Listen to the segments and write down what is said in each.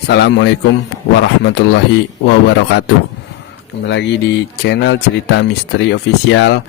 Assalamualaikum warahmatullahi wabarakatuh. Kembali lagi di channel Cerita Misteri Official.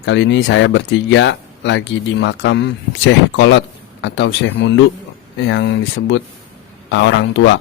Kali ini saya bertiga lagi di makam Syekh Kolot atau Syekh Mundu yang disebut orang tua,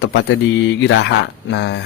tepatnya di Geraha. Nah,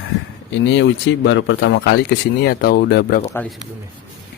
ini Uci baru pertama kali kesini atau udah berapa kali sebelumnya?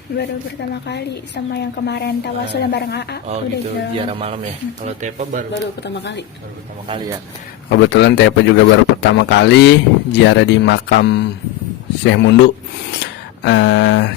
Baru pertama kali, sama yang kemarin tawasulan bareng AA. Oh udah gitu, jalan. ziarah malam ya. Kalau Tepa baru pertama kali. Baru pertama kali ya. Kebetulan Tepa juga baru pertama kali ziarah di makam Syekh Mundu.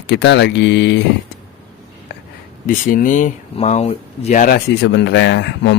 Kita lagi di sini mau ziarah sih sebenarnya, mau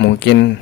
mungkin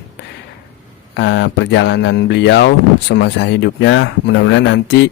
perjalanan beliau semasa hidupnya. Mudah-mudahan nanti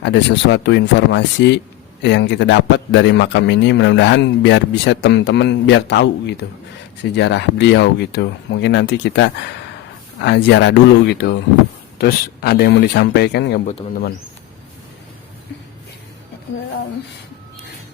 ada sesuatu informasi yang kita dapat dari makam ini, mudah-mudahan biar bisa teman-teman biar tahu gitu sejarah beliau gitu. Mungkin nanti kita ziarah dulu gitu. Terus ada yang mau disampaikan nggak buat teman-teman?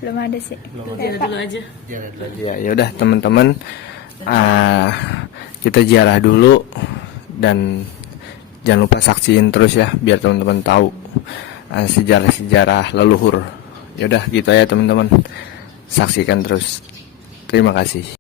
Belum ada sih. Ziarah dulu aja. Ziarah dulu aja. Ya udah teman-teman, kita ziarah dulu dan jangan lupa saksiin terus ya biar teman-teman tahu sejarah-sejarah leluhur. Ya udah gitu ya teman-teman, saksikan terus. Terima kasih.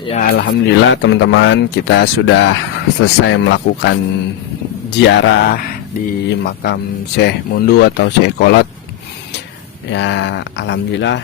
Ya alhamdulillah teman-teman, kita sudah selesai melakukan ziarah di makam Syekh Mundu atau Syekh Kolot. Ya alhamdulillah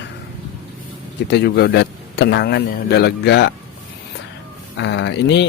kita juga udah tenangan ya, udah lega. Ini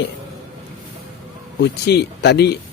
Uci tadi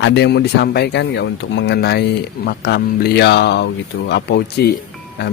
ada yang mau disampaikan nggak untuk mengenai makam beliau gitu? Apa Uci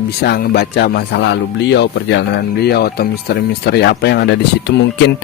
bisa ngebaca masa lalu beliau, perjalanan beliau, atau misteri-misteri apa yang ada di situ? Mungkin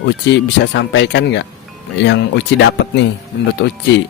Uci bisa sampaikan nggak yang Uci dapat nih menurut Uci?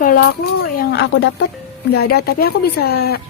Kalau yang aku dapat nggak ada, tapi aku bisa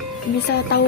tahu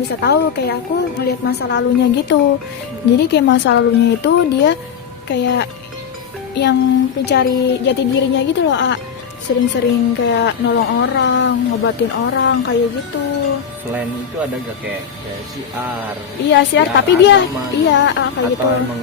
bisa tahu kayak aku ngelihat masa lalunya gitu. Jadi kayak masa lalunya itu dia kayak yang pencari jati dirinya gitu loh, sering-sering kayak nolong orang, ngobatin orang kayak gitu. Selain itu ada gak kayak siar? Iya siar, tapi dia iya kayak gitu. Atau emang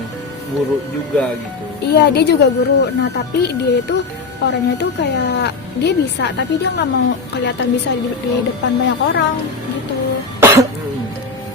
guru juga gitu? Iya dia juga guru. Nah tapi dia itu orangnya tuh kayak dia bisa, tapi dia nggak mau kelihatan bisa di depan banyak orang gitu.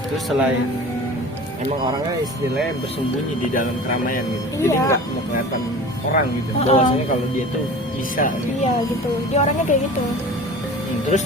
Terus selain emang orangnya istilahnya bersembunyi di dalam keramaian gitu, jadi Iya. nggak mau kelihatan orang gitu. Bahwasanya kalau dia tuh bisa gitu. Iya gitu, dia orangnya kayak gitu. Terus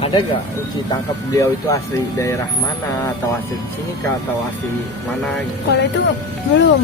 ada gak Uci tangkap beliau itu asli daerah mana, atau asli sini kah, atau asli mana gitu? Kalau itu belum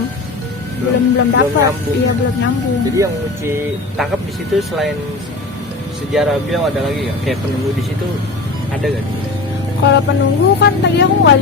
dapat. nyambung. Iya belum nyambung. Jadi yang Uci tangkap di situ selain sejarah beliau ada lagi gak? Kayak penunggu di situ ada gak? Kalau penunggu kan tadi aku nggak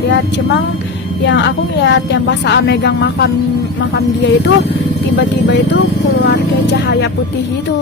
lihat, cuma yang aku lihat yang pas megang makam dia itu tiba-tiba itu keluar kayak cahaya putih itu.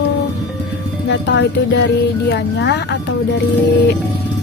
Nggak tahu itu dari dianya atau dari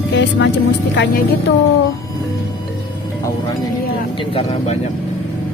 kayak semacam mustikanya gitu. Auranya gitu. Iya. Mungkin karena banyak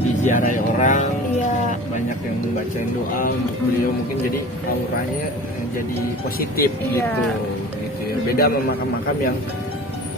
diziarahi orang, Iya. banyak yang membacain doa untuk beliau, mungkin jadi auranya jadi positif Iya. gitu ya. Beda sama makam-makam yang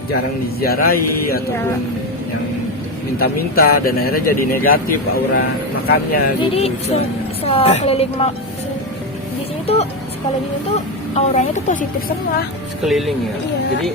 jarang diziarahi ataupun yang minta-minta dan akhirnya jadi negatif aura makamnya. Jadi gitu. sekeliling di sini tuh sekeliling itu auranya tuh positif semua. Sekeliling ya. Iya. Jadi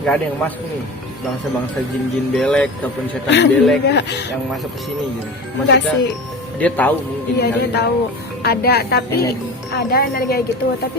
nggak ada yang masuk nih bangsa-bangsa jin-jin belek ataupun setan belek Enggak. yang masuk ke sini gitu. Enggak Maksudnya sih. dia tahu mungkin. Iya kali dia ya. tahu ada, tapi Energi. ada energi kayak gitu, tapi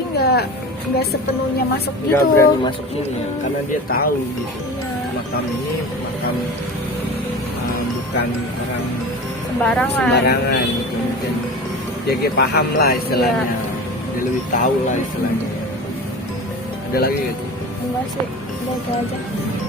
nggak sepenuhnya masuk Nggak gitu. berani masuk sini ya, karena dia tahu gitu. Iya. Makam ini makam bukan orang Sembarangan. gitu. Mungkin dia kayak paham lah istilahnya. Iya. Dia lebih tahu lah istilahnya. Ada lagi gitu. Enggak sih, udah itu aja.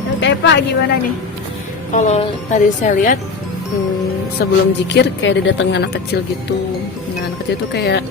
Nah, Pak gimana nih? Kalau tadi saya lihat sebelum zikir kayak didatengin anak kecil gitu. Nah, anak kecil itu kayak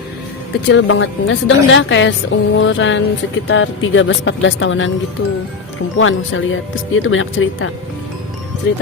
kecil banget, nggak sedang dah, kayak umuran sekitar 13-14 tahunan gitu, perempuan saya lihat. Terus dia tuh banyak cerita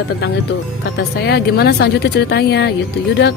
tentang itu. Kata saya, gimana selanjutnya ceritanya gitu. Yaudah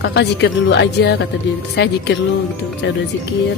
kakak zikir dulu aja, kata dia. Saya zikir dulu gitu, saya udah zikir.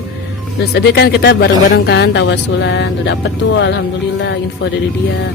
Terus tadi kan kita bareng-bareng kan tawasulan, udah dapet tuh alhamdulillah info dari dia.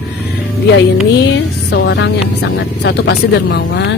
Dia ini seorang yang sangat, satu pasti dermawan,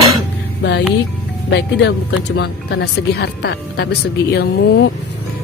baik, baiknya dia bukan cuma karena segi harta, tapi segi ilmu,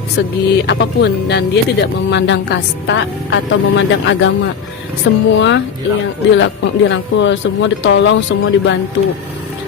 segi apapun, dan dia tidak memandang kasta atau memandang agama. Semua yang dirangkul, semua ditolong, semua dibantu.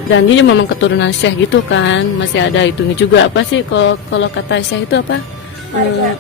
Dan dia memang keturunan syekh gitu kan, masih ada itunya juga apa sih kalau kata syekh itu apa?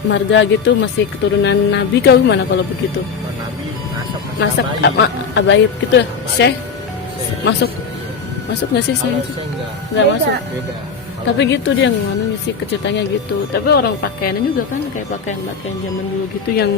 Marga gitu, masih keturunan nabi kau gimana kalau begitu? Nasab abaib gitu, syekh masuk nggak sih syekh itu? Nggak masuk. Tapi gitu dia ngomongnya sih ceritanya gitu. Tapi orang pakaiannya juga kan kayak pakaian zaman dulu gitu yang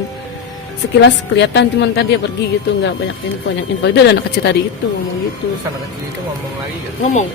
sekilas kelihatan, cuman tadi dia pergi gitu, nggak banyak info itu. Dan anak kecil tadi itu ngomong gitu. Terus anak kecil itu ngomong lagi gitu. Ngomong,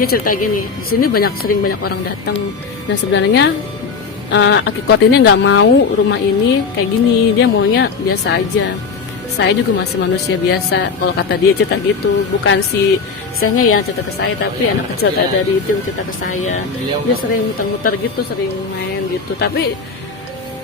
dia cerita gini, di sini sering banyak orang datang. Nah sebenarnya Akikot ini nggak mau rumah ini kayak gini, dia maunya biasa aja. Saya juga masih manusia biasa, kalau kata dia cerita gitu. Bukan si sayangnya yang cerita ke saya, tapi anak kecil tadi itu yang cerita ke saya. Dia sering muter-muter gitu, sering main gitu. Tapi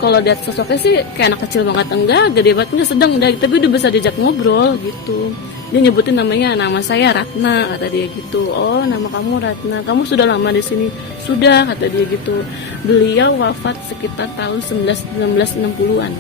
kalau lihat sosoknya sih kayak anak kecil banget, enggak, gede banget, enggak, sedang udah, tapi udah bisa diajak ngobrol gitu. Dia nyebutin namanya, nama saya Ratna, kata dia gitu. Oh, nama kamu Ratna, kamu sudah lama di sini? Sudah, kata dia gitu. Beliau wafat sekitar tahun 1960-an.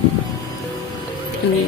Ini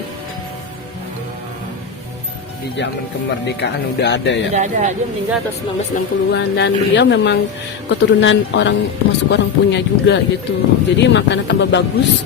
Di zaman kemerdekaan udah ada ya? udah ada, dia meninggal tahun 1960-an. Dan beliau memang keturunan orang, masuk orang punya juga gitu. Jadi makanan tambah bagus,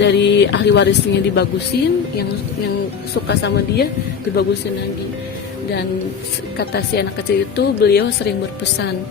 dari ahli warisnya dibagusin, yang suka sama dia dibagusin lagi. Dan kata si anak kecil itu, beliau sering berpesan,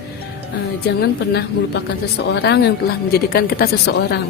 jangan pernah melupakan seseorang yang telah menjadikan kita seseorang.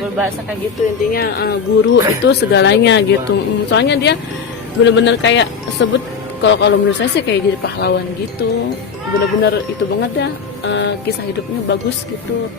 Berbahasa kayak gitu, intinya guru itu segalanya gitu. Soalnya dia benar-benar kayak sebut, kalau menurut saya sih kayak jadi pahlawan gitu. Benar-benar itu banget ya, kisah hidupnya bagus gitu,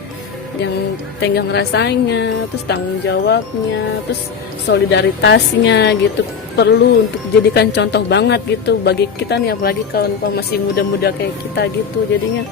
yang tenggang rasanya, terus tanggung jawabnya, terus solidaritasnya gitu, perlu untuk dijadikan contoh banget gitu bagi kita nih, apalagi kawan masih muda-muda kayak kita gitu. Jadinya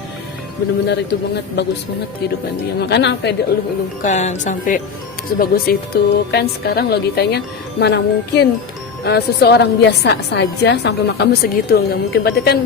benar-benar itu banget, bagus banget kehidupan dia. Makanya apa yang diuluh-uluhkan sampai sebagus itu kan. Sekarang logikanya mana mungkin seseorang biasa saja sampai makamnya segitu, nggak mungkin. Berarti kan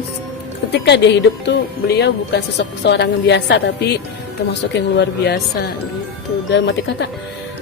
ketika dia hidup tuh beliau bukan seorang yang biasa, tapi termasuk yang luar biasa gitu. Dalam arti kata,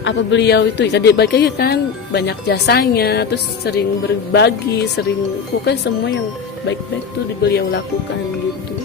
apa beliau itu jadi baik lagi kan, banyak jasanya, terus sering berbagi, sering lakukan semua yang baik-baik tuh beliau lakukan gitu.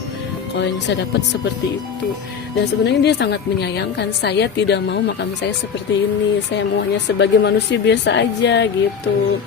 Kalau yang saya dapat seperti itu. Dan sebenarnya dia sangat menyayangkan, saya tidak mau makam saya seperti ini, saya maunya sebagai manusia biasa aja gitu.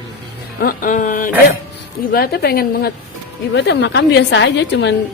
Dia ibaratnya pengen banget, ibaratnya makam biasa aja, cuman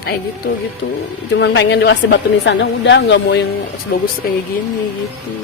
kayak gitu, cuman pengen dikasih batu nisan dong, udah, nggak mau yang sebagus kayak gini gitu.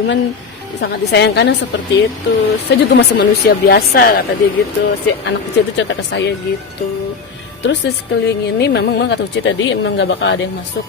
Cuman sangat disayangkan seperti itu. Saya juga masih manusia biasa, kata dia gitu. Si anak kecil itu cerita ke saya gitu. Terus di sekeliling ini memang kata Uci tadi memang nggak bakal ada yang masuk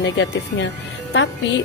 negatifnya, tapi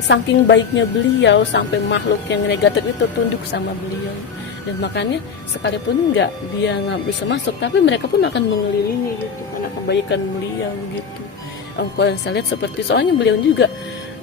saking baiknya beliau sampai makhluk yang negatif itu tunduk sama beliau. Dan makanya sekalipun dia nggak bisa masuk, tapi mereka pun akan mengelilingi gitu karena kebaikan beliau gitu. Kalau yang saya lihat seperti, soalnya beliau juga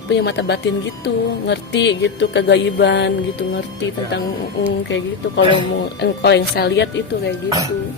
punya mata batin gitu, ngerti gitu kegaiban gitu, ngerti tentang kayak gitu. Kalau yang saya lihat itu kayak gitu.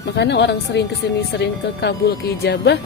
Makanya orang sering kesini, sering ke Kabul, ke Ijabah,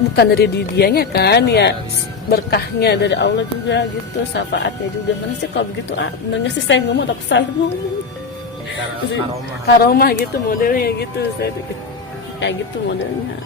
bukan dari dianya kan, ya berkahnya dari Allah juga gitu, syafaatnya juga. Mana sih kalau begitu, benernya sih saya ngomong tapi salah ngomong. Karomah gitu modelnya gitu, saya kayak gitu modelnya.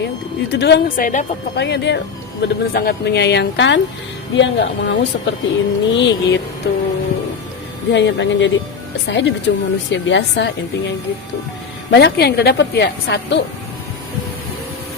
Ya, itu doang saya dapat. Pokoknya dia benar-benar sangat menyayangkan, dia nggak mau seperti ini gitu. Dia hanya pengen jadi, saya juga cuma manusia biasa, intinya gitu. Banyak yang kita dapat ya. Satu,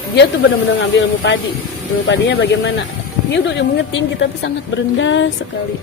dia tuh benar-benar ngambil ilmu padi. Ilmu padinya bagaimana? Dia udah ilmunya tinggi tapi sangat berendah sekali.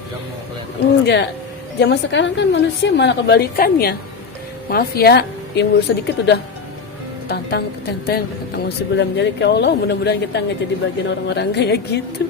Enggak. Zaman sekarang kan manusia malah kebalikannya. Maaf ya, yang baru sedikit udah tantang usia belum. Jadi kayak Allah, mudah-mudahan kita nggak jadi bagian orang-orang kayak gitu.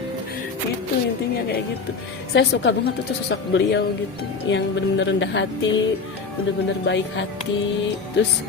Gitu intinya kayak gitu. Saya suka banget tuh sosok beliau gitu, yang benar-benar rendah hati, benar-benar baik hati. Terus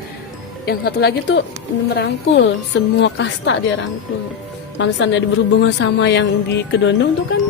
yang satu lagi tuh merangkul semua kasta, dia rangkul. Pantesan dia berhubungan sama yang di Kedondong tuh kan,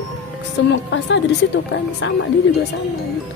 semua kasta ada di situ kan, sama, dia juga sama gitu.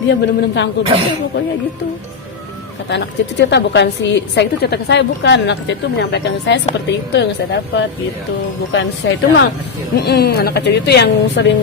Dia benar-benar merangkul banget pokoknya gitu. Kata anak kecil itu cerita, bukan si saya itu cerita ke saya, bukan, anak kecil itu menyampaikan ke saya seperti itu yang saya dapat gitu, bukan saya itu mah anak kecil itu yang sering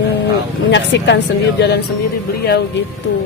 menyaksikan sendiri, jalan sendiri beliau gitu.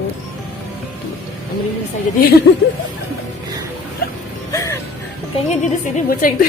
Merinding saya jadi kayaknya dia di sini bocah gitu.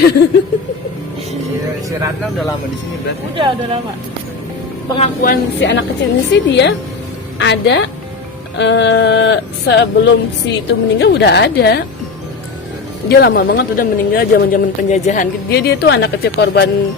Si Ratna udah lama di sini berarti. Udah lama. Pengakuan si anak kecil ini sih dia ada sebelum si itu meninggal udah ada. Dia lama banget udah meninggal zaman penjajahan. Dia tuh anak kecil korban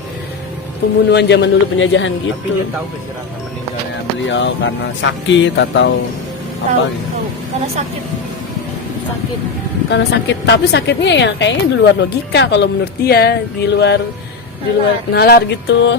pembunuhan zaman dulu penjajahan gitu. Tapi dia tahu si Ratna meninggalnya beliau karena sakit atau apa gitu. Tahu. Karena sakit. Karena sakit, tapi sakitnya ya kayaknya di luar logika kalau menurut dia, di luar nalar gitu.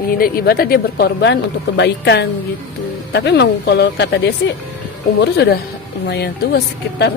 Ibaratnya dia berkorban untuk kebaikan gitu. Tapi memang kalau kata dia sih umurnya sudah lumayan tua, sekitar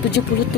70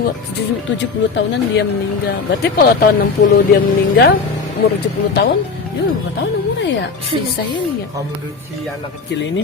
tahunan dia meninggal. Berarti kalau tahun 60 dia meninggal, umur 70 tahun, dia berapa tahun umurnya ya? Si saya nih ya. Kamu si anak kecil ini,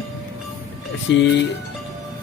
si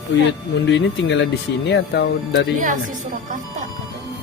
Uyut Mundu ini tinggal di sini atau dari Iya, mana? si Surakarta katanya.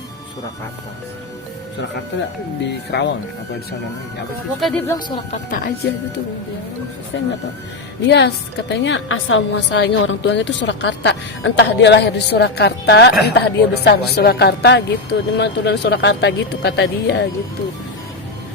Surakarta di Kerawang apa di sana? Apa sih? Pokoknya dia bilang Surakarta aja gitu. Saya nggak tahu. Dia katanya asal muasalnya orang tuanya itu Surakarta. Entah dia lahir di Surakarta, entah dia besar di Surakarta gitu. Dia memang turun Surakarta gitu kata dia gitu.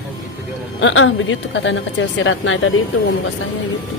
Oh gitu dia ngomong. Begitu kata anak kecil si Ratna tadi itu ngomong ke saya gitu.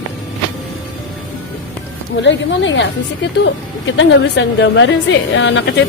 Mulai gimana ya, fisik itu kita nggak bisa nggambarin sih. Anak kecil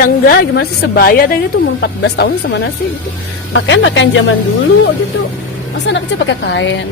yang enggak gimana sih, sebaya deh gitu, umur 14 tahun semana sih gitu. Pakaian zaman dulu gitu, masa anak kecil pakai kain?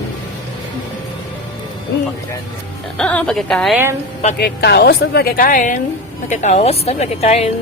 Pakai kain, pakai kaos tapi pakai kain,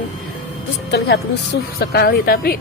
terus terlihat lusuh sekali, tapi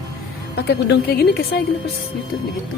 pakai kudung kayak gini kayak saya gini persis gitu.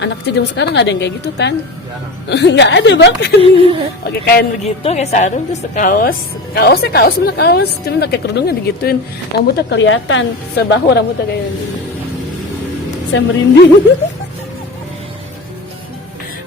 Anak kecil zaman sekarang nggak ada yang kayak gitu kan? Nggak ada bahkan. Pakai kain begitu, kayak sarung, terus kaosnya cuma pakai kerudungnya digituin, rambutnya kelihatan sebahu rambutnya kayak gini. Saya merinding.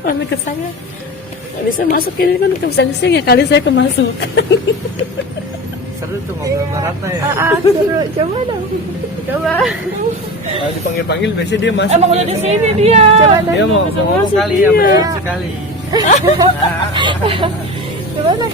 Mana ke saya? Nggak bisa masuk ini kan, nggak bisa kesini ya, kali saya kemasukan. Seru tuh ngobrol sama Ratna ya. Seru. Coba dong. Coba. Kalau dipanggil biasanya dia masuk. Emang udah di sini dia. Coba Dia dong. mau ngomong kali ya, benar sekali. Coba deh.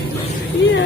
Iya.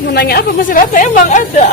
Mau nanya apa masih apa? Emang ada.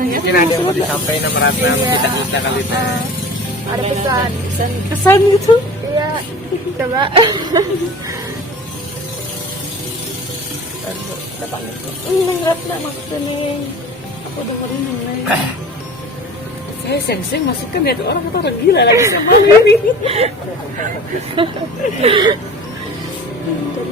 Mungkin ada yang mau disampaikan sama Ratna, kita kali itu. Ada pesan. Kesan gitu. Iya. Coba. Ratna maksudnya. Aku dengerin Neng. Saya seng-seng masukkan lihat orang kata orang gila lagi sama ini.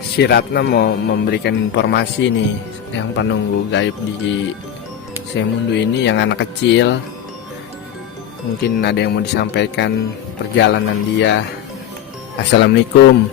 Si Ratna mau memberikan informasi nih yang penunggu gaib di Semundu ini, yang anak kecil. Mungkin ada yang mau disampaikan perjalanan dia. Assalamualaikum.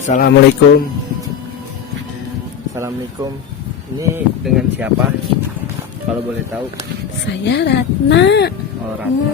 Assalamualaikum. Ini dengan siapa? Kalau boleh tahu. Saya Ratna. Oh, Ratna.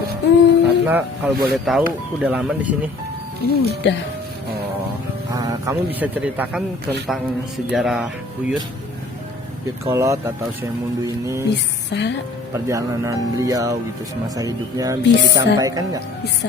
Ratna, kalau boleh tahu udah lama di sini? Udah. Oh, kamu bisa ceritakan tentang sejarah Uyut Kolot atau Semundu ini? Bisa. Perjalanan beliau gitu semasa hidupnya bisa disampaikan nggak? Bisa.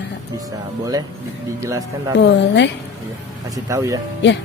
Boleh dijelaskan, Ratna? Boleh. Iya, kasih tahu ya. Ya.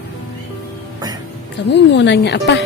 Kamu mau nanya apa?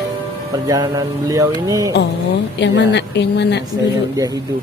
Perjalanan beliau ini. Oh, yang Ya, mana? Yang mana masa yang dia hidup.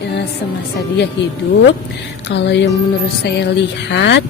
Ya, semasa dia hidup, kalau yang menurut saya lihat,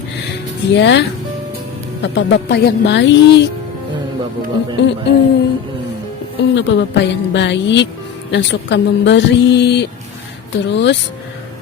dia bapak-bapak yang baik. Bapak-bapak yang baik. Bapak-bapak yang baik dan suka memberi. Terus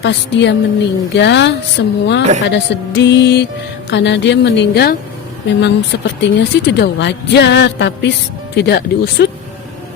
pas dia meninggal, semua pada sedih karena dia meninggal. Memang sepertinya sih tidak wajar, tapi tidak diusut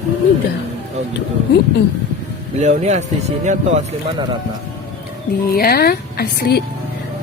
meninggal. Oh gitu. Beliau ini asli sini atau asli mana, Ratna? Dia asli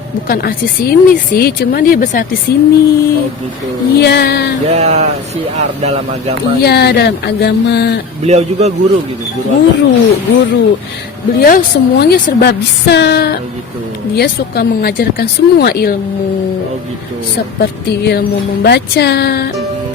bukan asli sini sih, cuma dia besar di sini. Oh gitu. Iya. Dia syiar dalam agama. Iya, gitu. dalam agama. Beliau juga guru gitu, Guru. Beliau semuanya serba bisa. Oh gitu. Dia suka mengajarkan semua ilmu. Oh gitu. Seperti ilmu membaca,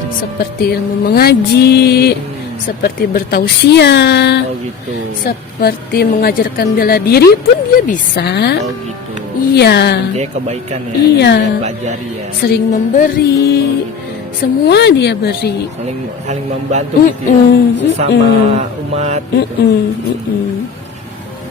seperti ilmu mengaji, seperti bertausiah, Oh gitu. seperti mengajarkan bela diri pun dia bisa. Oh gitu. Iya. Dia kebaikan ya. Iya. Dia pelajari ya. Sering memberi. Gitu. Semua dia beri. Saling membantu gitu ya. Sesama umat gitu.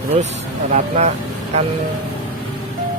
Terus Ratna kan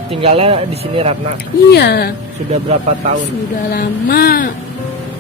tinggalnya di sini Ratna. Iya. Sudah berapa tahun? Sudah lama.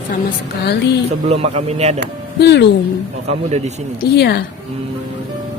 Sama sekali. Sebelum makam ini ada? Belum. Oh, kamu udah di sini? Iya.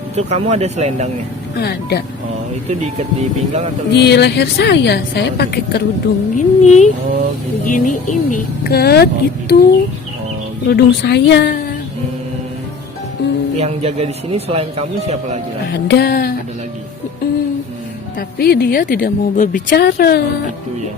Itu kamu ada selendangnya? Ada. Oh, itu diikat di pinggang atau Di leher saya pakai kerudung gini. Oh, gitu. Gini ini ikat gitu. Oh, gitu. Kerudung saya. Yang jaga di sini selain kamu siapa lagi? Ada. Ada lagi. Tapi dia tidak mau berbicara. Itu ya.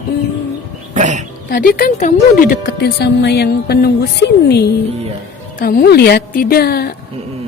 Tadi kan kamu dideketin sama yang penunggu sini. Iya. Kamu lihat tidak?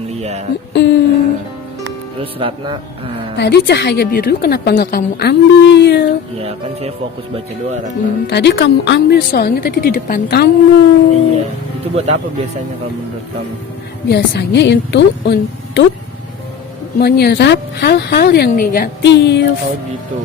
Lihat. Terus Ratna, Tadi cahaya biru kenapa nggak kamu ambil? ya kan saya fokus baca doa Ratna. Tadi kamu ambil soalnya tadi di depan kamu. Iya. Itu buat apa biasanya kalau menurut kamu? Biasanya itu untuk menyerap hal-hal yang negatif. Oh gitu.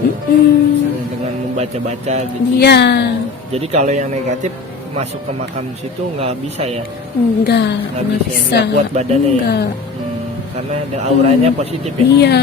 Dengan membaca-baca gitu. Iya. Jadi kalau yang negatif masuk ke makam situ nggak bisa ya? Nggak bisa. Nggak kuat badannya Enggak. ya? Karena ada auranya positif ya? Iya.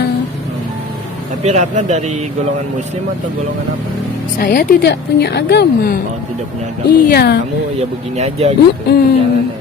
Tapi Ratna dari golongan muslim atau golongan apa? Saya tidak punya agama. Oh, tidak punya agama. Iya. Kamu ya begini aja gitu perjalanannya.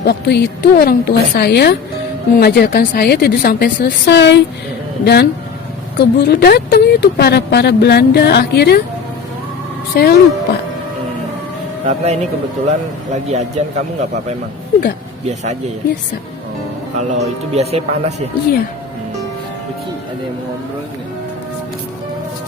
Waktu itu orang tua saya mengajarkan saya tidak sampai selesai dan keburu datang itu para Belanda, akhirnya saya lupa. Ratna ini kebetulan lagi ajan, kamu nggak apa-apa emang? Enggak, Biasa aja ya? biasa. Oh, kalau itu biasanya panas ya? Iya. Uci, ada yang mau ngobrol nggak?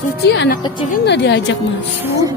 Uci anak kecilnya nggak diajak masuk.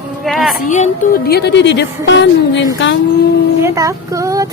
Enggak, Kasian tuh, dia tadi di depan nungguin kamu. dia takut.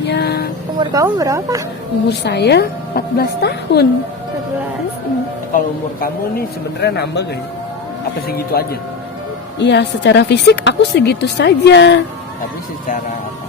Iya. Umur kamu berapa? Umur saya 14 tahun. 14. Kalau umur kamu nih sebenarnya nambah gak ya? Apa segitu aja? Iya, secara fisik aku segitu saja. Tapi secara apa?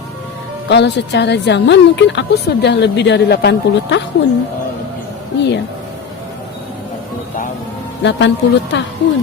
Kalau secara zaman mungkin aku sudah lebih dari 80 tahun. Oh, lebih Iya, 40 tahun. 80 tahun.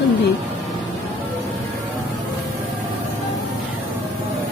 Lebih.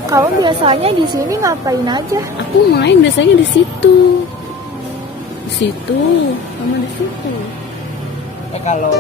Kamu biasanya di sini ngapain aja? Aku main biasanya di situ. Di situ, sama di situ. Kalau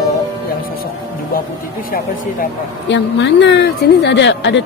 yang sosok jubah putih itu siapa sih Ratna? Yang mana? Sini ada 3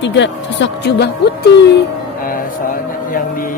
sosok jubah putih. Soalnya yang di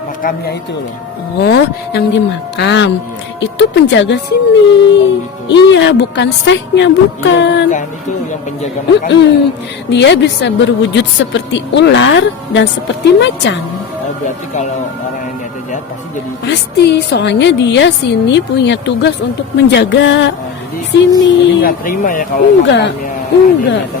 makamnya itu loh. Oh, yang di makam. Itu penjaga sini. gitu. Iya, bukan syekhnya, bukan. Iya, bukan, itu yang penjaga makamnya. Dia bisa berwujud seperti ular dan seperti macan. Oh, berarti kalau orang yang niatnya jahat pasti jadi itu. Pasti, soalnya dia sini punya tugas untuk menjaga Jadi sini. nggak terima ya kalau Enggak, makamnya enggak, ada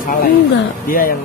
salah ya? enggak. Dia yang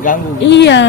ganggu. Iya.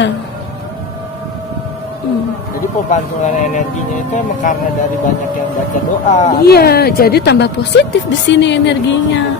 Jadi pemantulan energinya itu emang karena dari banyak yang baca doa. Iya, jadi tambah positif di sini energinya.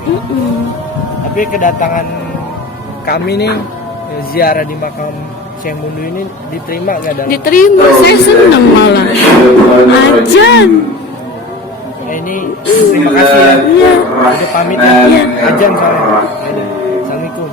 Tapi kedatangan kami nih ziarah di makam Syekh Mundu ini diterima nggak dalam? Diterima, saya senang malah. Ajan. Ini terima kasih ya. Iya. Udah pamit ya. Iya. Ajan soalnya. Ayo, Assalamualaikum.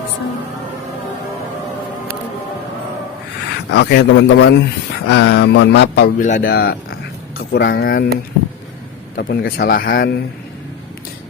Oke teman-teman, mohon maaf apabila ada kekurangan ataupun kesalahan.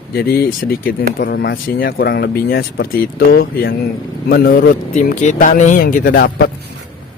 Jadi sedikit informasinya kurang lebihnya seperti itu yang menurut tim kita nih yang kita dapat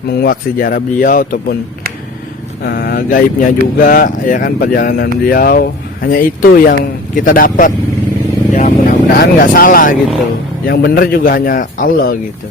menguak sejarah beliau ataupun gaibnya juga ya kan perjalanan beliau, hanya itu yang kita dapat. Ya mudah-mudahan nggak salah gitu. Yang benar juga hanya Allah gitu.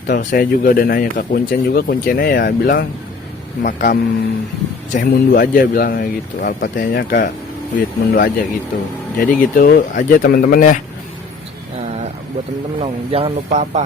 Terus saya juga udah nanya ke kuncen juga, kuncennya ya bilang makam Syekh Mundu aja bilang gitu. Al-Fatihahnya ke duit mundu aja gitu. Jadi gitu aja teman-teman ya. Buat teman-teman dong, jangan lupa apa?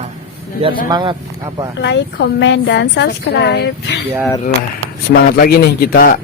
Biar semangat apa? Like, comment, dan subscribe. Biar semangat lagi nih kita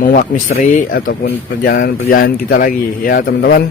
menguak misteri ataupun perjalanan kita lagi ya teman-teman.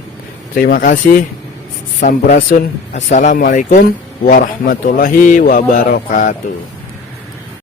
Terima kasih. Sampurasun. Assalamualaikum warahmatullahi wabarakatuh.